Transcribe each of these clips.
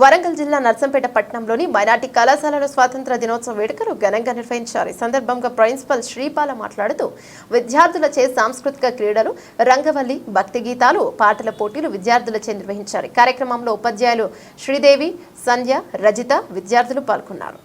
వరంగల్ జిల్లా నర్సంపేట పట్టణంలోని మైనార్టీ కళాశాలలో స్వాతంత్ర దినోత్సవ వేడుకలు ఘనంగా నిర్వహించారు. ఈ సందర్భంగా ప్రిన్సిపల్ శ్రీపాల మాట్లాడుతూ విద్యార్థులచే సాంస్కృతిక క్రీడలు, రంగవల్లి, భక్తి గీతాలు, పాటల పోటీలు విద్యార్థులచే నిర్వహించారు. కార్యక్రమంలో ఉపాధ్యాయులు శ్రీదేవి, సంధ్య, రజిత విద్యార్థులు పాల్గొన్నారు.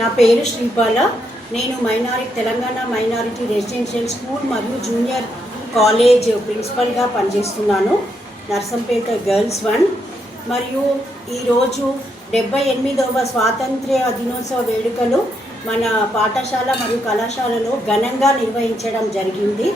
నా పేరు శ్రీపాల. నేను తెలంగాణ మైనారిటీ రెసిడెన్షియల్ స్కూల్ మరియు జూనియర్ కాలేజ్ ప్రిన్సిపల్గా పనిచేస్తున్నాను, నర్సంపేట గర్ల్స్ 1. మరియు ఈరోజు 78వ స్వాతంత్ర్య దినోత్సవ వేడుకలు మన పాఠశాల మరియు కళాశాలలో ఘనంగా నిర్వహించడం జరిగింది.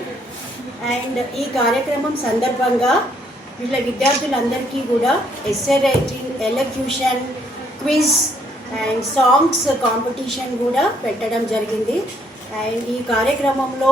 అండ్ ఈ కార్యక్రమం సందర్భంగా వీళ్ళ విద్యార్థులందరికీ కూడా essay writing, elocution, quiz and songs competition కూడా పెట్టడం జరిగింది. అండ్ ఈ కార్యక్రమంలో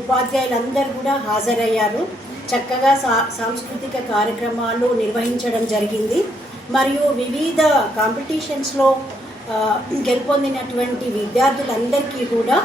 ఉపాధ్యాయులందరూ కూడా హాజరయ్యారు. చక్కగా సాంస్కృతిక కార్యక్రమాలు నిర్వహించడం జరిగింది. మరియు వివిధ కాంపిటీషన్స్లో గెలుపొందినటువంటి విద్యార్థులందరికీ కూడా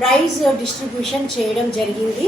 ప్రైజ్ డిస్ట్రిబ్యూషన్ చేయడం జరిగింది.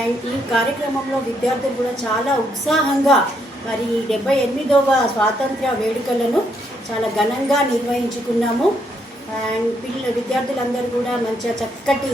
అండ్ ఈ కార్యక్రమంలో విద్యార్థులు కూడా చాలా ఉత్సాహంగా మరి 78వ స్వాతంత్ర వేడుకలను చాలా ఘనంగా నిర్వహించుకున్నాము. అండ్ విద్యార్థులందరూ కూడా మంచిగా చక్కటి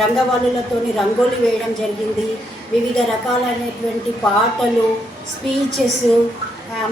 రంగవల్లులతోని రంగోలి వేయడం జరిగింది. వివిధ రకాలైనటువంటి పాటలు, స్పీచెస్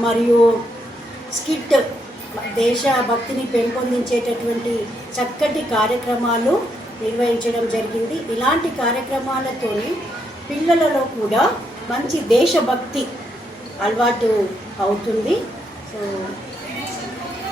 మరియు స్కిట్, దేశభక్తిని పెంపొందించేటటువంటి చక్కటి కార్యక్రమాలు నిర్వహించడం జరిగింది. ఇలాంటి కార్యక్రమాలతోని పిల్లలలో కూడా మంచి దేశభక్తి అలవాటు అవుతుంది. సో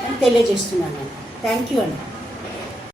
అని తెలియజేస్తున్నాను. థ్యాంక్ యూ అండి.